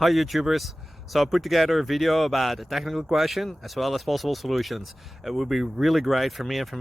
Hi YouTubers! So I put together a video about a technical question as well as possible solutions. It would be really great for me and for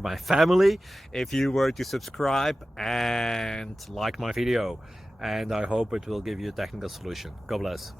my family if you were to subscribe and like my video, and I hope it will give you a technical solution. God bless.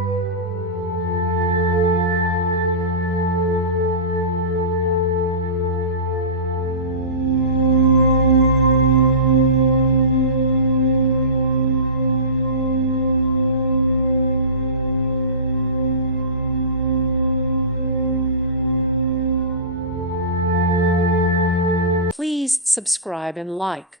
Please subscribe and like.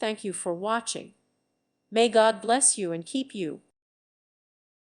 Thank you for watching. May God bless you and keep you.